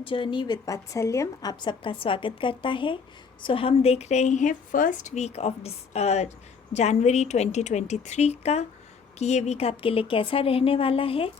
Journey with वात्सल्यम आप सबका स्वागत करता है। हम देख रहे हैं फर्स्ट वीक ऑफ जनवरी 2023 का कि ये वीक आपके लिए कैसा रहने वाला है।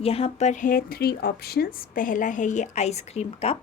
यहाँ पर है 3 ऑप्शंस। पहला है ये आइसक्रीम कप,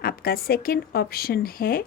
आपका सेकंड ऑप्शन है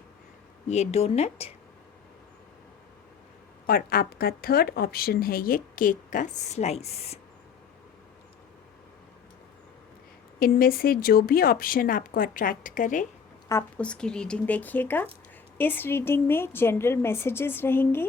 ये डोनट और आपका थर्ड ऑप्शन है ये केक का स्लाइस। इनमें से जो भी ऑप्शन आपको अट्रैक्ट करे आप उसकी रीडिंग देखिएगा। इस रीडिंग में जनरल मैसेजेस रहेंगे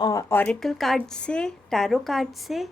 ऑरेकल कार्ड से, टैरो कार्ड से।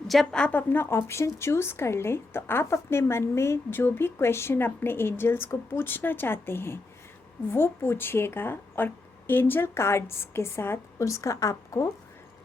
जब आप अपना ऑप्शन चूज़ कर लें तो आप अपने मन में जो भी क्वेश्चन अपने एंजल्स को पूछना चाहते हैं वो पूछिएगा और एंजल कार्ड्स के साथ उसका आपको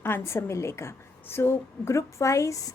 आंसर मिलेगा। ग्रुप वाइज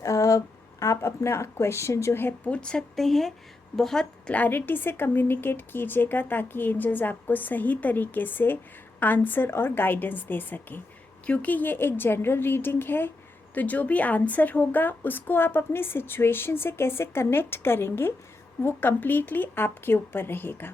आप अपना क्वेश्चन जो है पूछ सकते हैं। बहुत क्लैरिटी से कम्युनिकेट कीजिएगा ताकि एंजल्स आपको सही तरीके से आंसर और गाइडेंस दे सकें। क्योंकि ये एक जनरल रीडिंग है तो जो भी आंसर होगा उसको आप अपनी सिचुएशन से कैसे कनेक्ट करेंगे वो कम्प्लीटली आपके ऊपर रहेगा।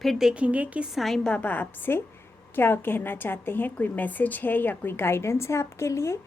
फिर देखेंगे कि साईं बाबा आपसे क्या कहना चाहते हैं, कोई मैसेज है या कोई गाइडेंस है आपके लिए।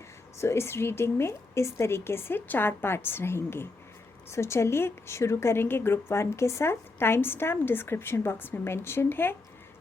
इस रीडिंग में इस तरीके से 4 पार्ट्स रहेंगे। चलिए शुरू करेंगे ग्रुप 1 के साथ। टाइम स्टैम्प डिस्क्रिप्शन बॉक्स में मेंशन है।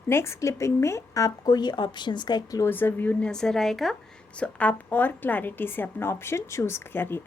नेक्स्ट क्लिपिंग में आपको ये ऑप्शंस का एक क्लोजर व्यू नज़र आएगा। आप और क्लैरिटी से अपना ऑप्शन चूज़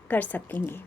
कर सकेंगे।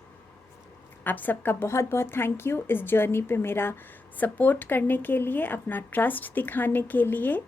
आप सबका बहुत बहुत थैंक यू इस जर्नी पे मेरा सपोर्ट करने के लिए, अपना ट्रस्ट दिखाने के लिए।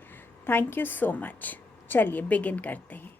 Thank you so much. चलिए बिगिन करते हैं।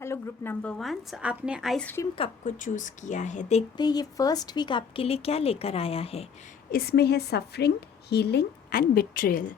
Hello group number 1। आपने आइसक्रीम कप को चूज़ किया है। देखते हैं ये फर्स्ट वीक आपके लिए क्या लेकर आया है। इसमें है suffering, healing and betrayal.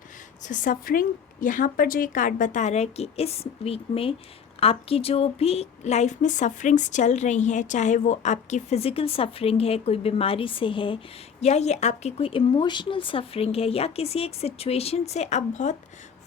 Suffering, यहाँ पर जो ये कार्ड बता रहा है कि इस वीक में आपकी जो भी लाइफ में सफरिंग्स चल रही हैं, चाहे वो आपकी फ़िज़िकल सफरिंग है, कोई बीमारी से है, या ये आपकी कोई इमोशनल सफरिंग है, या किसी एक सिचुएशन से आप बहुत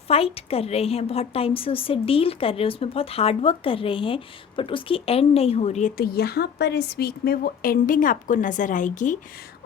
फाइट कर रहे हैं, बहुत टाइम से उससे डील कर रहे हैं, उसमें बहुत हार्ड वर्क कर रहे हैं, बट उसकी एंड नहीं हो रही है। तो यहाँ पर इस वीक में वो एंडिंग आपको नज़र आएगी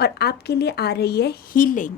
और आपके लिए आ रही है हीलिंग।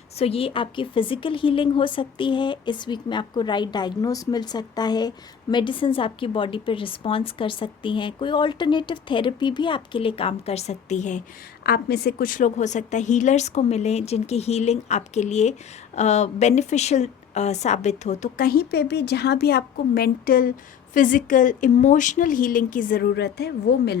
ये आपकी फ़िज़िकल हीलिंग हो सकती है। इस वीक में आपको राइट डायग्नोस मिल सकता है, मेडिसिन्स आपकी बॉडी पे रिस्पॉन्स कर सकती हैं, कोई ऑल्टरनेटिव थेरेपी भी आपके लिए काम कर सकती है। आप में से कुछ लोग हो सकता है हीलर्स को मिलें जिनकी हीलिंग आपके लिए बेनिफिशियल साबित हो। तो कहीं पे भी जहाँ भी आपको मेंटल, फिज़िकल, इमोशनल हीलिंग की ज़रूरत है वो मिल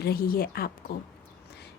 रही है आपको।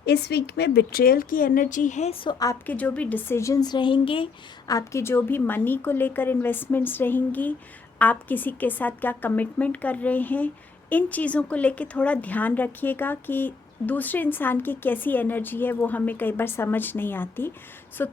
इस वीक में बिट्रेयल की एनर्जी है। आपके जो भी डिसीजंस रहेंगे, आपके जो भी मनी को लेकर इन्वेस्टमेंट्स रहेंगी, आप किसी के साथ क्या कमिटमेंट कर रहे हैं, इन चीज़ों को लेकर थोड़ा ध्यान रखिएगा कि दूसरे इंसान की कैसी एनर्जी है वो हमें कई बार समझ नहीं आती।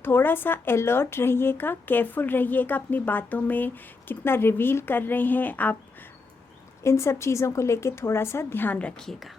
थोड़ा सा अलर्ट रहिएगा, केयरफुल रहिएगा अपनी बातों में, कितना रिवील कर रहे हैं आप, इन सब चीज़ों को लेके थोड़ा सा ध्यान रखिएगा।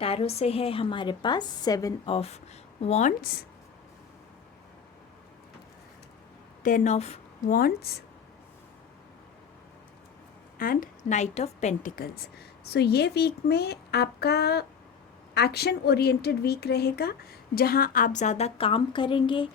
टैरो से है हमारे पास 7 of wands, 10 of wands and night of pentacles. ये वीक में आपका एक्शन ओरिएंटेड वीक रहेगा जहां आप ज़्यादा काम करेंगे।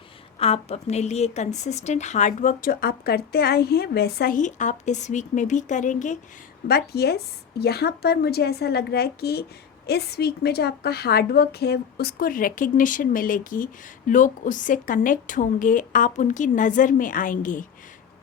आप अपने लिए कंसिस्टेंट हार्ड वर्क जो आप करते आए हैं वैसा ही आप इस वीक में भी करेंगे। बट येस, यहाँ पर मुझे ऐसा लग रहा है कि इस वीक में जो आपका हार्ड वर्क है उसको रिकग्निशन मिलेगी, लोग उससे कनेक्ट होंगे, आप उनकी नज़र में आएंगे।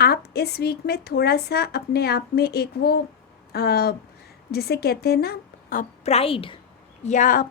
आप इस वीक में थोड़ा सा अपने आप में एक वो जिसे कहते हैं ना प्राइड, या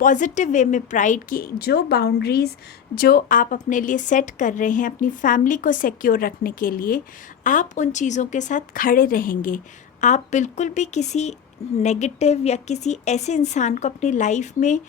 पॉजिटिव वे में प्राइड की जो बाउंड्रीज़ जो आप अपने लिए सेट कर रहे हैं अपनी फैमिली को सिक्योर रखने के लिए, आप उन चीज़ों के साथ खड़े रहेंगे। आप बिल्कुल भी किसी नेगेटिव या किसी ऐसे इंसान को अपनी लाइफ में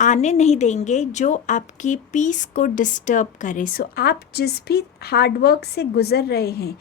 आने नहीं देंगे जो आपकी पीस को डिस्टर्ब करे। आप जिस भी हार्ड वर्क से गुज़र रहे हैं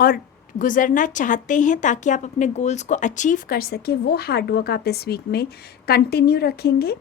और गुज़रना चाहते हैं ताकि आप अपने गोल्स को अचीव कर सकें, वो हार्ड वर्क आप इस वीक में कंटिन्यू रखेंगे।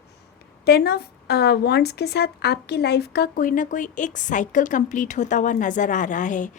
10 ऑफ वॉन्ड्स के साथ आपकी लाइफ का कोई ना कोई एक साइकिल कंप्लीट होता हुआ नज़र आ रहा है।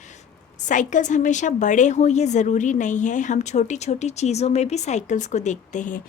साइकिल्स हमेशा बड़े हों ये ज़रूरी नहीं है, हम छोटी छोटी चीज़ों में भी साइकिल्स को देखते हैं।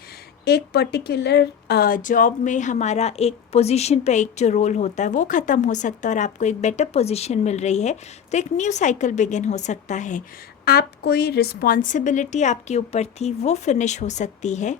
एक पर्टिकुलर जॉब में हमारा एक पोजीशन पे एक जो रोल होता है वो ख़त्म हो सकता है और आपको एक बेटर पोजीशन मिल रही है, तो एक न्यू साइकिल बिगिन हो सकता है। आप कोई रिस्पॉन्सिबिलिटी आपके ऊपर थी वो फिनिश हो सकती है।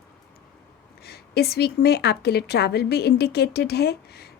इस वीक में आपके लिए ट्रैवल भी इंडिकेटेड है,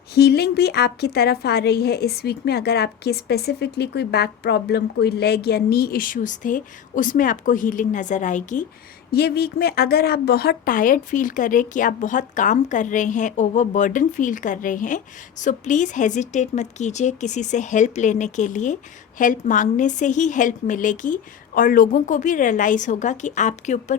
हीलिंग भी आपकी तरफ आ रही है। इस वीक में अगर आपकी स्पेसिफिकली कोई बैक प्रॉब्लम, कोई लेग या नी इश्यूज़ थे, उसमें आपको हीलिंग नज़र आएगी। ये वीक में अगर आप बहुत टायर्ड फील कर रहे हैं कि आप बहुत काम कर रहे हैं, ओवरबर्डन फील कर रहे हैं, सो प्लीज़ हेजिटेट मत कीजिए किसी से हेल्प लेने के लिए। हेल्प मांगने से ही हेल्प मिलेगी और लोगों को भी रियलाइज़ होगा कि आपके ऊपर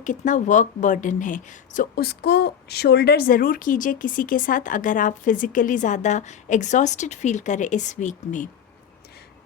कितना वर्क बर्डन है। सो उसको शोल्डर ज़रूर कीजिए किसी के साथ अगर आप फिज़िकली ज़्यादा एग्जॉस्टेड फील करें इस वीक में।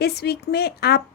इस वीक में आप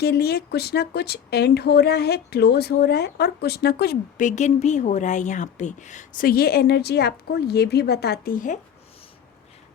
के लिए कुछ ना कुछ एंड हो रहा है, क्लोज हो रहा है और कुछ ना कुछ बिगिन भी हो रहा है यहाँ पे। सो ये एनर्जी आपको ये भी बताती है।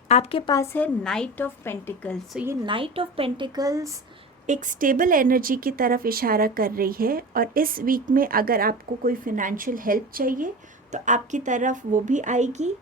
आपके पास है नाइट ऑफ पेंटिकल्स। सो ये नाइट ऑफ पेंटिकल्स एक स्टेबल एनर्जी की तरफ इशारा कर रही है और इस वीक में अगर आपको कोई फिनेंशियल हेल्प चाहिए तो आपकी तरफ वो भी आएगी।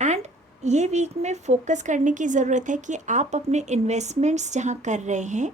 एंड ये वीक में फोकस करने की ज़रूरत है कि आप अपने इन्वेस्टमेंट्स जहाँ कर रहे हैं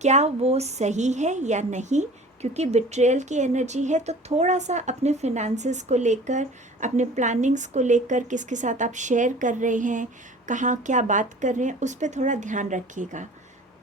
क्या वो सही है या नहीं, क्योंकि बिट्रेयल की एनर्जी है। तो थोड़ा सा अपने फिनेंसेस को लेकर, अपने प्लानिंग्स को लेकर, किसके साथ आप शेयर कर रहे हैं, कहाँ क्या बात कर रहे हैं, उस पर थोड़ा ध्यान रखिएगा।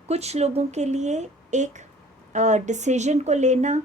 कुछ लोगों के लिए एक डिसीजन को लेना,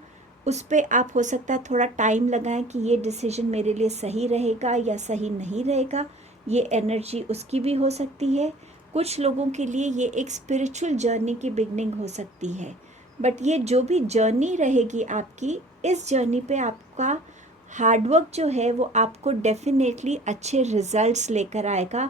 उस पर आप हो सकता है थोड़ा टाइम लगाएं कि ये डिसीजन मेरे लिए सही रहेगा या सही नहीं रहेगा। ये एनर्जी उसकी भी हो सकती है। कुछ लोगों के लिए ये एक स्पिरिचुअल जर्नी की बिगनिंग हो सकती है। बट ये जो भी जर्नी रहेगी आपकी, इस जर्नी पे आपका हार्डवर्क जो है वो आपको डेफिनेटली अच्छे रिजल्ट्स लेकर आएगा।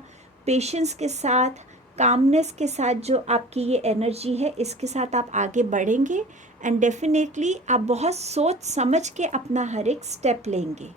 पेशेंस के साथ, कामनेस के साथ जो आपकी ये एनर्जी है, इसके साथ आप आगे बढ़ेंगे एंड डेफिनेटली आप बहुत सोच समझ के अपना हर एक स्टेप लेंगे।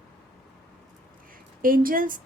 एंजल्स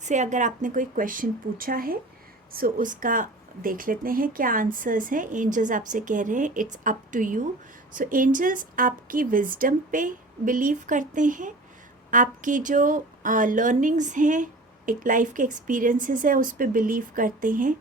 से अगर आपने कोई क्वेश्चन पूछा है सो उसका देख लेते हैं क्या आंसर्स हैं। एंजल्स आपसे कह रहे हैं it's up to you. So angels आपकी विजडम पे बिलीव करते हैं, आपकी जो लर्निंग्स हैं, एक लाइफ के एक्सपीरियंसेस है, उस पे बिलीव करते हैं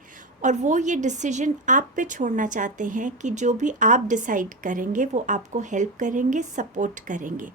और वो ये डिसीजन आप पे छोड़ना चाहते हैं कि जो भी आप डिसाइड करेंगे वो आपको हेल्प करेंगे, सपोर्ट करेंगे।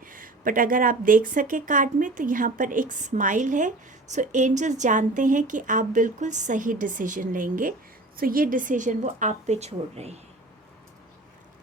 बट अगर आप देख सके कार्ड में तो यहाँ पर एक स्माइल है। सो एंजल्स जानते हैं कि आप बिल्कुल सही डिसीजन लेंगे। सो ये डिसीजन वो आप पे छोड़ रहे हैं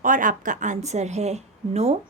और आपका आंसर है नो।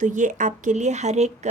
तो ये आपके लिए हर एक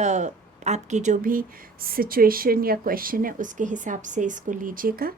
आपकी जो भी सिचुएशन या क्वेश्चन है उसके हिसाब से इसको लीजिएगा।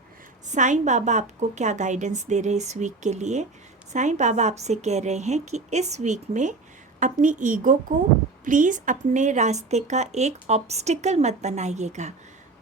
साईं बाबा आपको क्या गाइडेंस दे रहे हैं इस वीक के लिए। साईं बाबा आपसे कह रहे हैं कि इस वीक में अपनी ईगो को प्लीज़ अपने रास्ते का एक ऑब्स्टिकल मत बनाइएगा।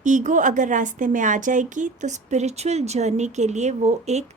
ईगो अगर रास्ते में आ जाएगी तो स्पिरिचुअल जर्नी के लिए वो एक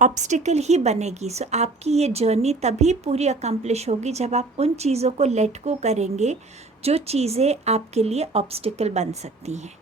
ऑब्स्टिकल ही बनेगी। सो आपकी ये जर्नी तभी पूरी अकम्प्लिश होगी जब आप उन चीज़ों को लेट गो करेंगे जो चीज़ें आपके लिए ऑब्स्टिकल बन सकती हैं।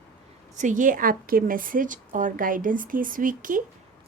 सो ये आपके मैसेज और गाइडेंस थी इस वीक की।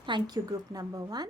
Thank you group number 1।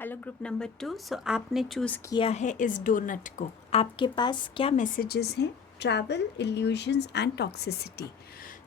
Hello group number 2। सो आपने चूज़ किया है इस डोनट को। आपके पास क्या मैसेजेस हैं? Travel, illusions and toxicity.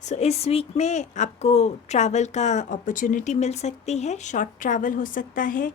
So इस वीक में आपको ट्रैवल का अपॉर्चुनिटी मिल सकती है। शॉर्ट ट्रैवल हो सकता है,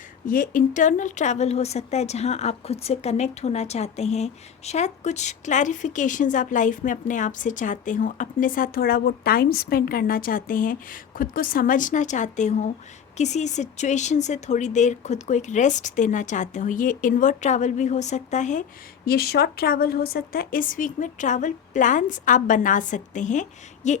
ये इंटरनल ट्रैवल हो सकता है जहां आप खुद से कनेक्ट होना चाहते हैं। शायद कुछ क्लैरिफिकेशंस आप लाइफ में अपने आप से चाहते हो, अपने साथ थोड़ा वो टाइम स्पेंड करना चाहते हैं, खुद को समझना चाहते हो, किसी सिचुएशन से थोड़ी देर खुद को एक रेस्ट देना चाहते हो। ये इनवर्ट ट्रैवल भी हो सकता है, ये शॉर्ट ट्रैवल हो सकता है। इस वीक में ट्रैवल प्लान्स आप बना सकते हैं, ये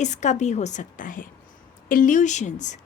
इसका भी हो सकता है। इल्यूशंस,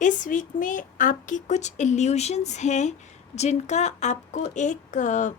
इस वीक में आपकी कुछ इल्यूशंस हैं जिनका आपको एक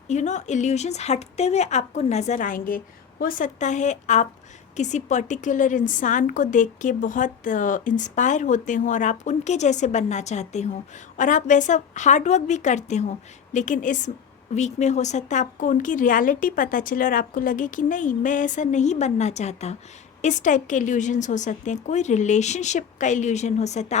इल्यूशंस हटते हुए आपको नज़र आएंगे। हो सकता है आप किसी पर्टिकुलर इंसान को देख के बहुत इंस्पायर होते हो और आप उनके जैसे बनना चाहते हो और आप वैसा हार्ड वर्क भी करते हो, लेकिन इस वीक में हो सकता है आपको उनकी रियलिटी पता चले और आपको लगे कि नहीं, मैं ऐसा नहीं बनना चाहता, इस टाइप के इल्यूजन्स हो सकते हैं, कोई रिलेशनशिप का इल्यूजन हो सकता है।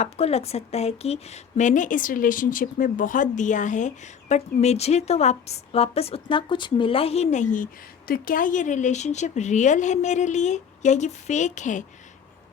आपको लग सकता है कि मैंने इस रिलेशनशिप में बहुत दिया है बट मुझे तो वापस उतना कुछ मिला ही नहीं, तो क्या ये रिलेशनशिप रियल है मेरे लिए या ये फेक है।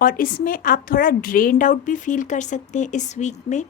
और इसमें आप थोड़ा ड्रेन्ड आउट भी फील कर सकते हैं इस वीक में,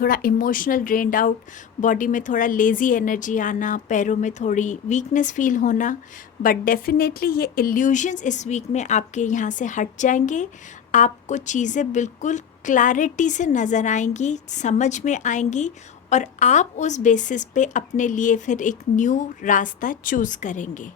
थोड़ा इमोशनल ड्रेन्ड आउट, बॉडी में थोड़ा लेज़ी एनर्जी आना, पैरों में थोड़ी वीकनेस फील होना। बट डेफिनेटली ये इल्यूजन्स इस वीक में आपके यहाँ से हट जाएंगे, आपको चीज़ें बिल्कुल क्लैरिटी से नज़र आएंगी, समझ में आएंगी, और आप उस बेसिस पे अपने लिए फिर एक न्यू रास्ता चूज़ करेंगे।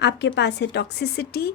आपके पास है टॉक्सिसिटी।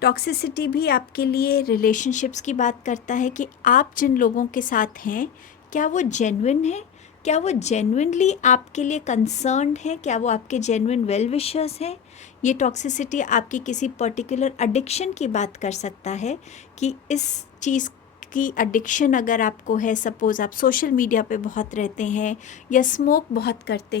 टॉक्सिसिटी भी आपके लिए रिलेशनशिप्स की बात करता है कि आप जिन लोगों के साथ हैं क्या वो जेन्युइन है, क्या वो जेन्युइनली आपके लिए कंसर्न्ड है, क्या वो आपके जेन्युइन वेल विशर्स हैं। ये टॉक्सिसिटी आपकी किसी पर्टिकुलर एडिक्शन की बात कर सकता है कि इस चीज़ की एडिक्शन अगर आपको है, सपोज़ आप सोशल मीडिया पे बहुत रहते हैं या स्मोक बहुत करते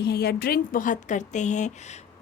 हैं या ड्रिंक बहुत करते हैं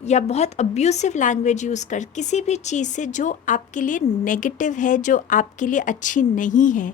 या बहुत अब्यूसिव लैंग्वेज यूज़ कर किसी भी चीज़ से जो आपके लिए नेगेटिव है, जो आपके लिए अच्छी नहीं है,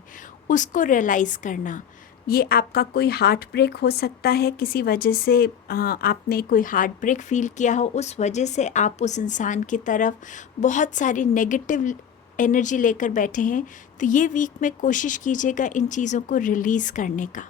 उसको रियलाइज़ करना। ये आपका कोई हार्ट ब्रेक हो सकता है, किसी वजह से आपने कोई हार्ट ब्रेक फील किया हो, उस वजह से आप उस इंसान की तरफ बहुत सारी नेगेटिव एनर्जी लेकर बैठे हैं। तो ये वीक में कोशिश कीजिएगा इन चीज़ों को रिलीज़ करने का,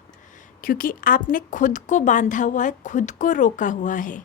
क्योंकि आपने खुद को बांधा हुआ है, खुद को रोका हुआ है,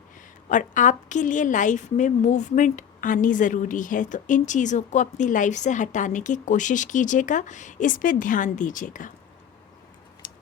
और आपके लिए लाइफ में मूवमेंट आनी ज़रूरी है। तो इन चीज़ों को अपनी लाइफ से हटाने की कोशिश कीजिएगा, इस पे ध्यान दीजिएगा।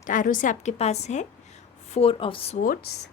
टैरो से आपके पास है 4 ऑफ स्वॉर्ड्स,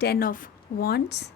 10 ऑफ वॉन्ड्स।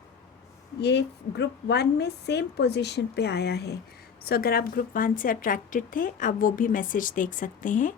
ये ग्रुप 1 में सेम पोजीशन पे आया है। सो अगर आप ग्रुप 1 से अट्रैक्टेड थे, आप वो भी मैसेज देख सकते हैं।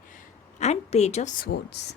And page of swords.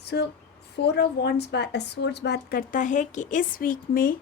So 4 of wands swords बात करता है कि इस वीक में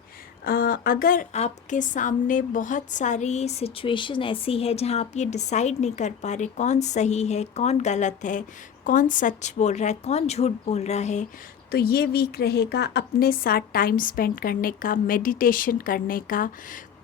अगर आपके सामने बहुत सारी सिचुएशन ऐसी है जहाँ आप ये डिसाइड नहीं कर पा रहे कौन सही है, कौन गलत है, कौन सच बोल रहा है, कौन झूठ बोल रहा है, तो ये वीक रहेगा अपने साथ टाइम स्पेंड करने का, मेडिटेशन करने का।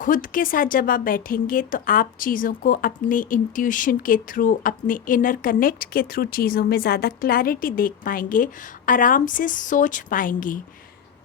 खुद के साथ जब आप बैठेंगे तो आप चीज़ों को अपने इंट्यूशन के थ्रू, अपने इनर कनेक्ट के थ्रू चीज़ों में ज़्यादा क्लैरिटी देख पाएंगे, आराम से सोच पाएंगे।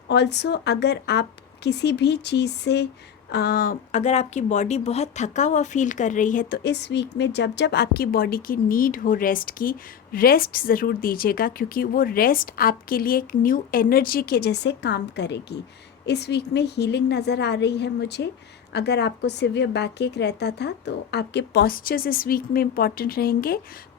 ऑल्सो अगर आप किसी भी चीज़ से अगर आपकी बॉडी बहुत थका हुआ फील कर रही है, तो इस वीक में जब जब आपकी बॉडी की नीड हो रेस्ट की, रेस्ट ज़रूर दीजिएगा, क्योंकि वो रेस्ट आपके लिए एक न्यू एनर्जी के जैसे काम करेगी। इस वीक में हीलिंग नज़र आ रही है मुझे। अगर आपको सिवियर बैक एक रहता था तो आपके पॉस्चर्स इस वीक में इम्पॉर्टेंट रहेंगे,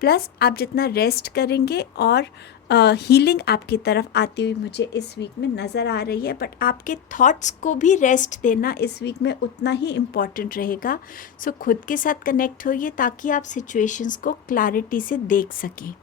प्लस आप जितना रेस्ट करेंगे और हीलिंग आपकी तरफ आती हुई मुझे इस वीक में नज़र आ रही है। बट आपके थॉट्स को भी रेस्ट देना इस वीक में उतना ही इम्पॉर्टेंट रहेगा। सो खुद के साथ कनेक्ट होइए ताकि आप सिचुएशंस को क्लैरिटी से देख सकें।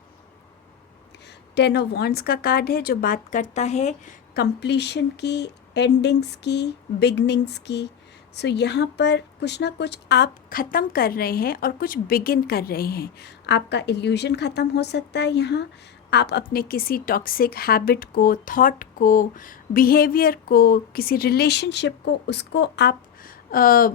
10 ऑफ वॉन्ड्स का कार्ड है जो बात करता है कंप्लीशन की, एंडिंग्स की, बिगनिंग्स की। सो यहाँ पर कुछ ना कुछ आप ख़त्म कर रहे हैं और कुछ बिगिन कर रहे हैं। आपका इल्यूजन ख़त्म हो सकता है। यहाँ आप अपने किसी टॉक्सिक हैबिट को, थॉट को, बिहेवियर को, किसी रिलेशनशिप को, उसको आप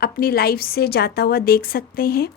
अपनी लाइफ से जाता हुआ देख सकते हैं।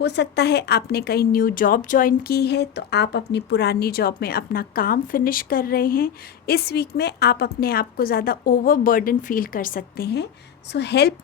हो सकता है आपने कहीं न्यू जॉब ज्वाइन की है तो आप अपनी पुरानी जॉब में अपना काम फिनिश कर रहे हैं। इस वीक में आप अपने आप को ज़्यादा ओवरबर्डन फील कर सकते हैं। सो हेल्प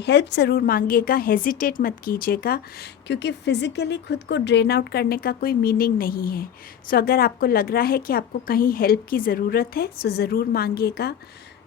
हेल्प ज़रूर मांगिएगा, हेजिटेट मत कीजिएगा, क्योंकि फ़िज़िकली खुद को ड्रेन आउट करने का कोई मीनिंग नहीं है। सो अगर आपको लग रहा है कि आपको कहीं हेल्प की ज़रूरत है सो ज़रूर मांगिएगा।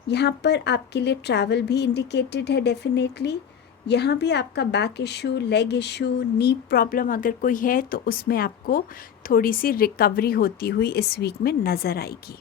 यहाँ पर आपके लिए ट्रैवल भी इंडिकेटेड है डेफिनेटली। यहाँ भी आपका बैक इशू, लेग इशू, नी प्रॉब्लम अगर कोई है तो उसमें आपको थोड़ी सी रिकवरी होती हुई इस वीक में नज़र आएगी।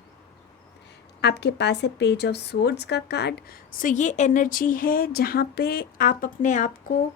आपके पास है पेज ऑफ स्वॉर्ड्स का कार्ड। सो ये एनर्जी है जहाँ पे आप अपने आप को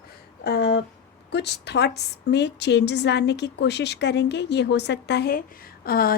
कुछ थॉट्स में चेंजेस लाने की कोशिश करेंगे। ये हो सकता है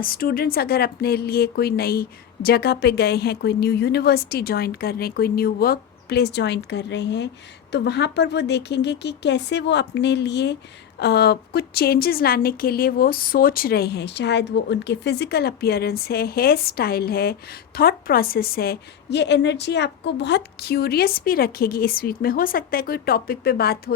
स्टूडेंट्स अगर अपने लिए कोई नई जगह पे गए हैं, कोई न्यू यूनिवर्सिटी ज्वाइन कर रहे हैं, कोई न्यू वर्क प्लेस ज्वाइन कर रहे हैं, तो वहाँ पर वो देखेंगे कि कैसे वो अपने लिए कुछ चेंजेस लाने के लिए वो सोच रहे हैं। शायद वो उनके फिज़िकल अपीयरेंस है, हेयर स्टाइल है, थॉट प्रोसेस है। ये एनर्जी आपको बहुत क्यूरियस भी रखेगी इस वीक में। हो सकता है कोई टॉपिक पे बात हो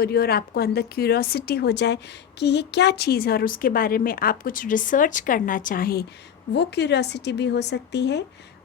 रही हो और आपको अंदर क्यूरियोसिटी हो जाए कि ये क्या चीज़ है और उसके बारे में आप कुछ रिसर्च करना चाहें, वो क्यूरियोसिटी भी हो सकती है।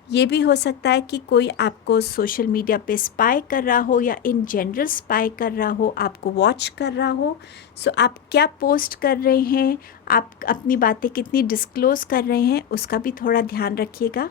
ये भी हो सकता है कि कोई आपको सोशल मीडिया पे स्पाई कर रहा हो या इन जनरल स्पाई कर रहा हो, आपको वॉच कर रहा हो। सो आप क्या पोस्ट कर रहे हैं, आप अपनी बातें कितनी डिस्क्लोज़ कर रहे हैं, उसका भी थोड़ा ध्यान रखिएगा।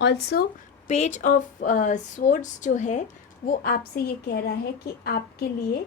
ऑल्सो पेज ऑफ स्वॉर्ड्स जो है वो आपसे ये कह रहा है कि आपके लिए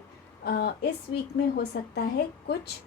इस वीक में हो सकता है कुछ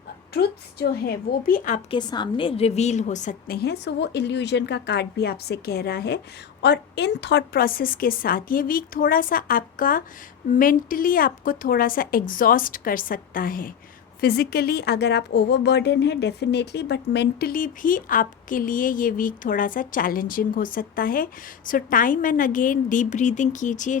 ट्रुथ्स जो है वो भी आपके सामने रिवील हो सकते हैं। सो वो इल्यूजन का कार्ड भी आपसे कह रहा है। और इन थॉट प्रोसेस के साथ ये वीक थोड़ा सा आपका मेंटली आपको थोड़ा सा एग्जॉस्ट कर सकता है। फिज़िकली अगर आप ओवरबर्डन है डेफिनेटली, बट मेंटली भी आपके लिए ये वीक थोड़ा सा चैलेंजिंग हो सकता है। सो time and again deep breathing कीजिए,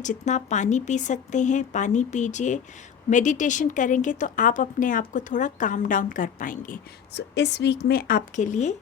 जितना पानी पी सकते हैं पानी पीजिए, मेडिटेशन करेंगे तो आप अपने आप को थोड़ा काम डाउन कर पाएंगे। सो इस वीक में आपके लिए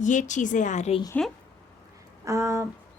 ये चीज़ें आ रही हैं।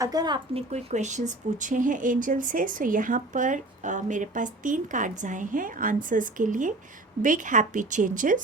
अगर आपने कोई क्वेश्चंस पूछे हैं एंजल से, सो यहाँ पर मेरे पास 3 कार्ड्स आए हैं आंसर्स के लिए। Big happy changes.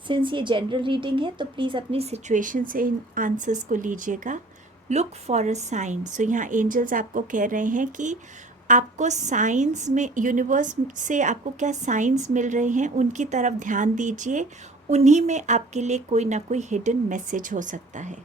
सिंस ये जनरल रीडिंग है तो प्लीज़ अपनी सिचुएशन से इन आंसर्स को लीजिएगा। Look for a sign. So यहाँ एंजल्स आपको कह रहे हैं कि आपको साइंस में, यूनिवर्स से आपको क्या साइंस मिल रहे हैं उनकी तरफ ध्यान दीजिए। उन्हीं में आपके लिए कोई ना कोई हिडन मैसेज हो सकता है।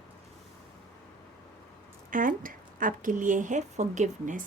एंड आपके लिए है फॉरगिवनेस।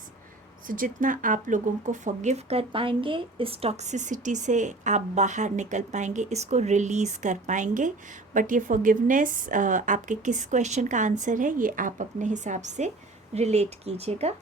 सो जितना आप लोगों को फॉरगिव कर पाएंगे, इस टॉक्सिसिटी से आप बाहर निकल पाएंगे, इसको रिलीज़ कर पाएंगे। बट ये फॉरगिवनेस आपके किस क्वेश्चन का आंसर है ये आप अपने हिसाब से रिलेट कीजिएगा।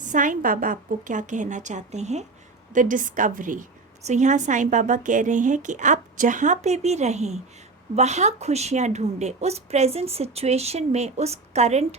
साईं बाबा आपको क्या कहना चाहते हैं? The discovery. सो यहाँ साईं बाबा कह रहे हैं कि आप जहाँ पे भी रहें वहाँ खुशियाँ ढूंढें, उस प्रेजेंट सिचुएशन में, उस करंट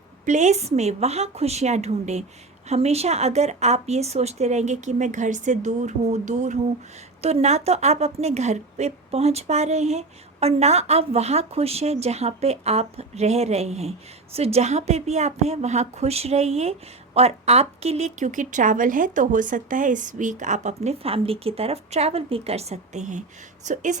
प्लेस में वहाँ खुशियाँ ढूंढें। हमेशा अगर आप ये सोचते रहेंगे कि मैं घर से दूर हूँ, तो ना तो आप अपने घर पे पहुँच पा रहे हैं और ना आप वहाँ खुश हैं जहाँ पे आप रह रहे हैं। सो जहाँ पे भी आप हैं वहाँ खुश रहिए। और आपके लिए क्योंकि ट्रैवल है तो हो सकता है इस वीक आप अपने फैमिली की तरफ ट्रैवल भी कर सकते हैं। सो इस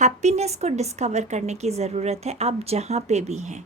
हैप्पीनेस को डिस्कवर करने की ज़रूरत है आप जहाँ पे भी हैं।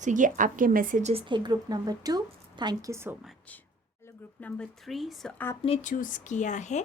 सो ये आपके मैसेजेस थे group number 2। Thank you so much. Hello group number 3। सो आपने चूज़ किया है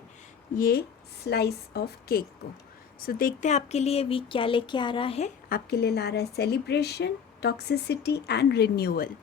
ये स्लाइस ऑफ केक को। सो देखते हैं आपके लिए वीक क्या लेके आ रहा है। आपके लिए ला रहा है सेलिब्रेशन, टॉक्सिसिटी एंड रिन्यूअल।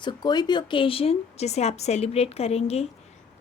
सो कोई भी ओकेजन जिसे आप सेलिब्रेट करेंगे,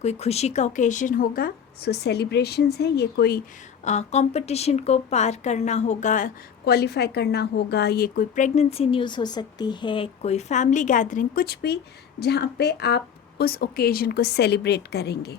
कोई खुशी का ओकेजन होगा, सो सेलिब्रेशंस हैं। ये कोई कंपटीशन को पार करना होगा, क्वालिफाई करना होगा, ये कोई प्रेगनेंसी न्यूज़ हो सकती है, कोई फैमिली गैदरिंग, कुछ भी जहाँ पे आप उस ओकेजन को सेलिब्रेट करेंगे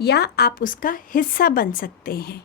या आप उसका हिस्सा बन सकते हैं।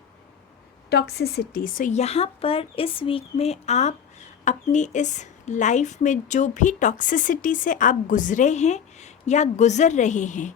टॉक्सिसिटी। सो यहाँ पर इस वीक में आप अपनी इस लाइफ में जो भी टॉक्सिसिटी से आप गुज़रे हैं या गुज़र रहे हैं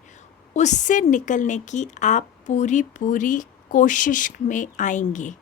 उससे निकलने की आप पूरी कोशिश में आएंगे।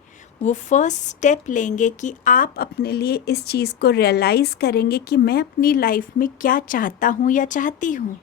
वो फर्स्ट स्टेप लेंगे कि आप अपने लिए इस चीज़ को रियलाइज़ करेंगे कि मैं अपनी लाइफ में क्या चाहता हूँ या चाहती हूँ।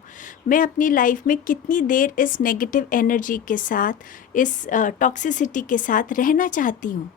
मैं अपनी लाइफ में कितनी देर इस नेगेटिव एनर्जी के साथ, इस टॉक्सिसिटी के साथ रहना चाहती हूँ।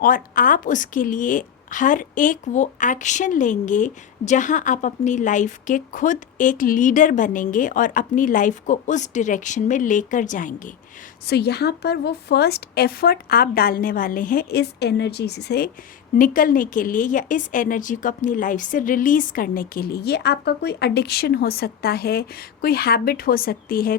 और आप उसके लिए हर एक वो एक्शन लेंगे जहां आप अपनी लाइफ के खुद एक लीडर बनेंगे और अपनी लाइफ को उस डायरेक्शन में लेकर जाएंगे। सो यहाँ पर वो फर्स्ट एफर्ट आप डालने वाले हैं इस एनर्जी से निकलने के लिए या इस एनर्जी को अपनी लाइफ से रिलीज़ करने के लिए। ये आपका कोई एडिक्शन हो सकता है, कोई हैबिट हो सकती है,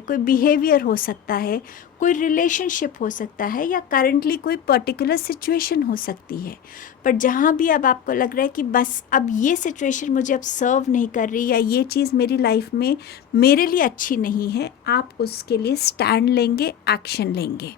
कोई बिहेवियर हो सकता है, कोई रिलेशनशिप हो सकता है या करंटली कोई पर्टिकुलर सिचुएशन हो सकती है। पर जहाँ भी अब आपको लग रहा है कि बस अब ये सिचुएशन मुझे अब सर्व नहीं कर रही या ये चीज़ मेरी लाइफ में मेरे लिए अच्छी नहीं है, आप उसके लिए स्टैंड लेंगे, एक्शन लेंगे।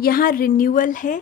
यहाँ रिन्यूअल है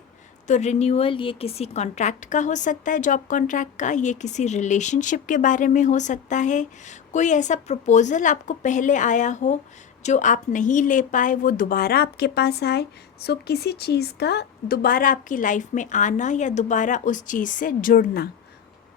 तो रिन्यूअल ये किसी कॉन्ट्रैक्ट का हो सकता है, जॉब कॉन्ट्रैक्ट का, ये किसी रिलेशनशिप के बारे में हो सकता है। कोई ऐसा प्रपोज़ल आपको पहले आया हो जो आप नहीं ले पाए वो दोबारा आपके पास आए। सो किसी चीज़ का दोबारा आपकी लाइफ में आना या दोबारा उस चीज़ से जुड़ना,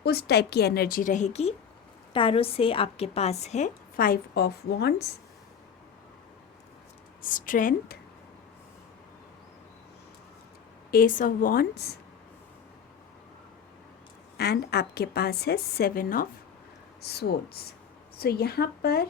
उस टाइप की एनर्जी रहेगी। टारो से आपके पास है 5 of wands, strength, S of wands and आपके पास है 7 ऑफ स्वॉर्ड्स। सो यहाँ पर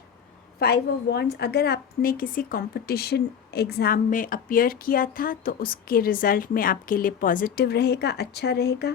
5 ऑफ वॉन्ड्स, अगर आपने किसी कंपटीशन एग्ज़ाम में अपीयर किया था तो उसके रिज़ल्ट में आपके लिए पॉजिटिव रहेगा, अच्छा रहेगा।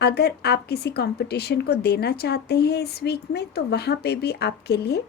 अगर आप किसी कंपटीशन को देना चाहते हैं इस वीक में तो वहाँ पे भी आपके लिए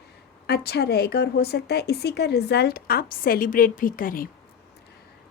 अच्छा रहेगा और हो सकता है इसी का रिज़ल्ट आप सेलिब्रेट भी करें।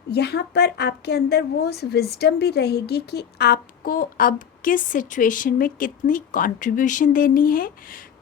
यहाँ पर आपके अंदर वो विजडम भी रहेगी कि आपको अब किस सिचुएशन में कितनी कंट्रीब्यूशन देनी है,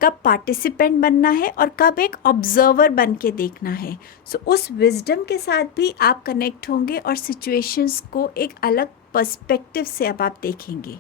कब पार्टिसिपेंट बनना है और कब एक ऑब्जर्वर बन के देखना है। सो उस विजडम के साथ भी आप कनेक्ट होंगे और सिचुएशंस को एक अलग पर्सपेक्टिव से अब आप देखेंगे।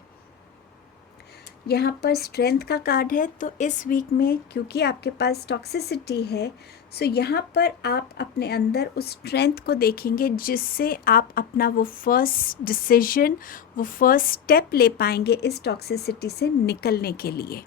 यहाँ पर स्ट्रेंथ का कार्ड है, तो इस वीक में क्योंकि आपके पास टॉक्सिसिटी है, सो यहाँ पर आप अपने अंदर उस स्ट्रेंथ को देखेंगे जिससे आप अपना वो फर्स्ट डिसीजन, वो फर्स्ट स्टेप ले पाएंगे इस टॉक्सिसिटी से निकलने के लिए।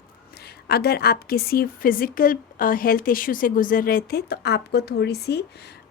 अगर आप किसी फिज़िकल हेल्थ इश्यू से गुज़र रहे थे तो आपको थोड़ी सी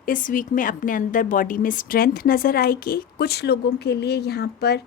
इस वीक में अपने अंदर बॉडी में स्ट्रेंथ नज़र आएगी। कुछ लोगों के लिए यहाँ पर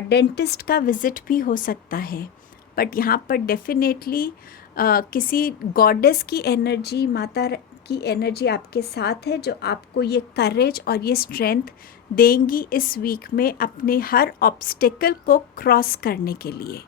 डेंटिस्ट का विज़िट भी हो सकता है, बट यहाँ पर डेफिनेटली किसी गॉडेस की एनर्जी, माता की एनर्जी आपके साथ है जो आपको ये करेज और ये स्ट्रेंथ देंगी इस वीक में अपने हर ऑब्स्टेकल को क्रॉस करने के लिए।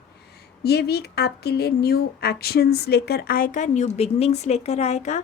ये वीक आपके लिए न्यू एक्शंस लेकर आएगा, न्यू बिगनिंग्स लेकर आएगा।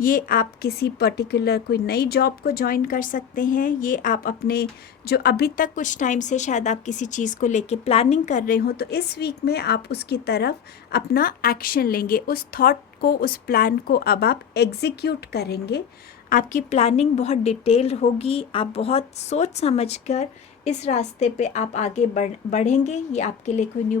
ये आप किसी पर्टिकुलर कोई नई जॉब को ज्वाइन कर सकते हैं, ये आप अपने जो अभी तक कुछ टाइम से शायद आप किसी चीज़ को लेके प्लानिंग कर रहे हो तो इस वीक में आप उसकी तरफ अपना एक्शन लेंगे, उस थॉट को, उस प्लान को अब आप एग्जीक्यूट करेंगे। आपकी प्लानिंग बहुत डिटेल्ड होगी, आप बहुत सोच समझकर इस रास्ते पे आप आगे बढ़ेंगे। ये आपके लिए कोई न्यू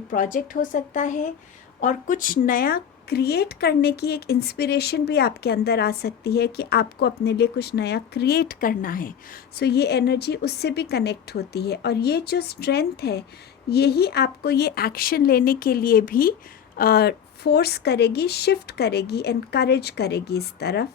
प्रोजेक्ट हो सकता है और कुछ नया क्रिएट करने की एक इंस्पिरेशन भी आपके अंदर आ सकती है कि आपको अपने लिए कुछ नया क्रिएट करना है। सो ये एनर्जी उससे भी कनेक्ट होती है और ये जो स्ट्रेंथ है यही आपको ये एक्शन लेने के लिए भी फोर्स करेगी, शिफ्ट करेगी, एनकरेज करेगी इस तरफ।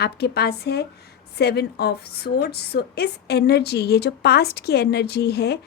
आपके पास है 7 ऑफ स्वॉर्ड्स। सो इस एनर्जी, ये जो पास्ट की एनर्जी है,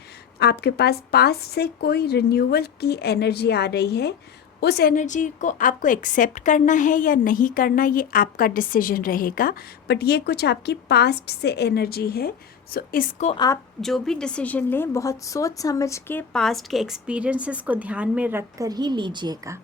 आपके पास पास्ट से कोई रिन्यूअल की एनर्जी आ रही है, उस एनर्जी को आपको एक्सेप्ट करना है या नहीं करना ये आपका डिसीजन रहेगा, बट ये कुछ आपकी पास्ट से एनर्जी है। सो इसको आप जो भी डिसीजन लें बहुत सोच समझ के पास्ट के एक्सपीरियंसेस को ध्यान में रख कर ही लीजिएगा।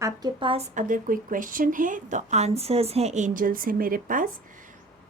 आपके पास अगर कोई क्वेश्चन है तो आंसर्स हैं एंजल से मेरे पास।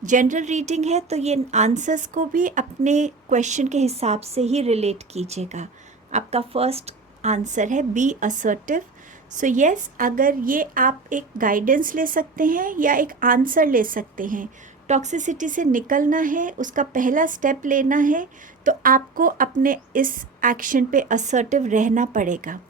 जनरल रीडिंग है तो ये आंसर्स को भी अपने क्वेश्चन के हिसाब से ही रिलेट कीजिएगा। आपका फर्स्ट आंसर है बी असर्टिव। सो यस, अगर ये आप एक गाइडेंस ले सकते हैं या एक आंसर ले सकते हैं। टॉक्सिसिटी से निकलना है, उसका पहला स्टेप लेना है, तो आपको अपने इस एक्शन पे असर्टिव रहना पड़ेगा।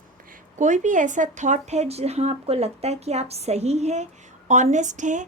कोई भी ऐसा थॉट है जहाँ आपको लगता है कि आप सही हैं, ऑनेस्ट हैं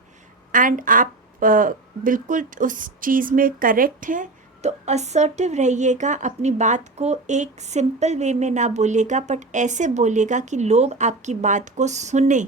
एंड आप बिल्कुल उस चीज़ में करेक्ट हैं, तो असर्टिव रहिएगा। अपनी बात को एक सिंपल वे में ना बोलिएगा, बट ऐसे बोलिएगा कि लोग आपकी बात को सुने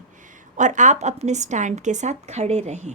और आप अपने स्टैंड के साथ खड़े रहें।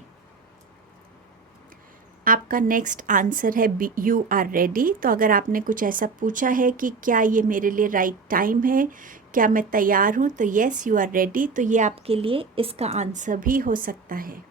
आपका नेक्स्ट आंसर है बी, यू आर रेडी। तो अगर आपने कुछ ऐसा पूछा है कि क्या ये मेरे लिए राइट टाइम है, क्या मैं तैयार हूँ, तो येस यू आर रेडी। तो ये आपके लिए इसका आंसर भी हो सकता है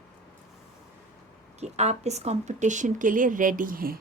कि आप इस कंपटीशन के लिए रेडी हैं।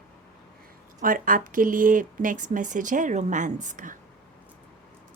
और आपके लिए नेक्स्ट मैसेज है रोमांस का।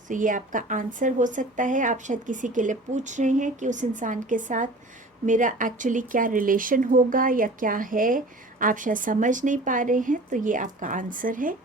तो ये आपका आंसर हो सकता है। आप शायद किसी के लिए पूछ रहे हैं कि उस इंसान के साथ मेरा एक्चुअली क्या रिलेशन होगा या क्या है, आप शायद समझ नहीं पा रहे हैं, तो ये आपका आंसर है।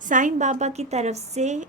साईं बाबा की तरफ से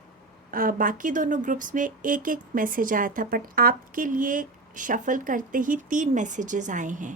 बाकी दोनों ग्रुप्स में एक एक मैसेज आया था, बट आपके लिए शफल करते ही 3 मैसेजेस आए हैं।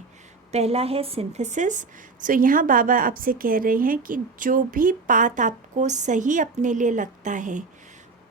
पहला है सिंथेसिस। सो यहाँ बाबा आपसे कह रहे हैं कि जो भी बात आपको सही अपने लिए लगता है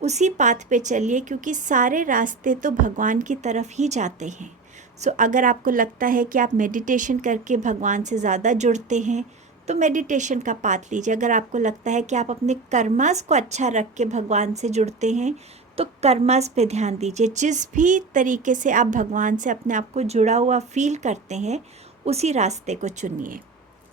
उसी पाथ पे चलिए, क्योंकि सारे रास्ते तो भगवान की तरफ ही जाते हैं। सो अगर आपको लगता है कि आप मेडिटेशन करके भगवान से ज़्यादा जुड़ते हैं तो मेडिटेशन का पाथ लीजिए। अगर आपको लगता है कि आप अपने कर्मास को अच्छा रख के भगवान से जुड़ते हैं तो कर्मास पे ध्यान दीजिए। जिस भी तरीके से आप भगवान से अपने आप को जुड़ा हुआ फील करते हैं उसी रास्ते को चुनिए।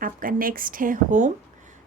आपका नेक्स्ट है होम।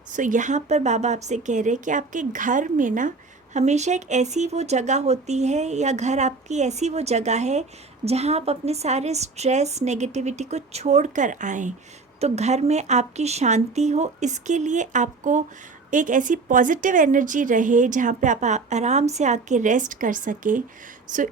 सो यहाँ पर बाबा आपसे कह रहे हैं कि आपके घर में ना हमेशा एक ऐसी वो जगह होती है, या घर आपकी ऐसी वो जगह है जहाँ आप अपने सारे स्ट्रेस नेगेटिविटी को छोड़ कर आएँ। तो घर में आपकी शांति हो, इसके लिए आपको एक ऐसी पॉजिटिव एनर्जी रहे जहाँ पे आप आराम से आके रेस्ट कर सकें। सो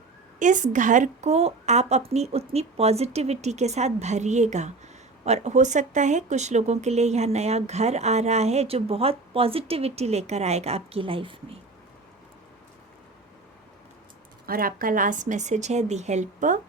इस घर को आप अपनी उतनी पॉजिटिविटी के साथ भरिएगा। और हो सकता है कुछ लोगों के लिए यह नया घर आ रहा है जो बहुत पॉजिटिविटी लेकर आएगा आपकी लाइफ में। और आपका लास्ट मैसेज है दी हेल्पर।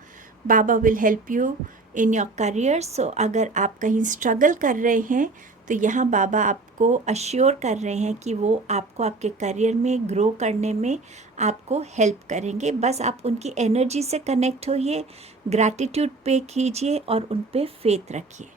बाबा will help you in your career. So अगर आप कहीं स्ट्रगल कर रहे हैं तो यहाँ बाबा आपको अश्योर कर रहे हैं कि वो आपको आपके करियर में ग्रो करने में आपको हेल्प करेंगे। बस आप उनकी एनर्जी से कनेक्ट होइए, ग्रैटिट्यूड पे कीजिए और उन पे फेथ रखिए।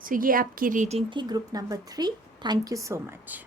सो ये आपकी रीडिंग थी group number 3। Thank you so much.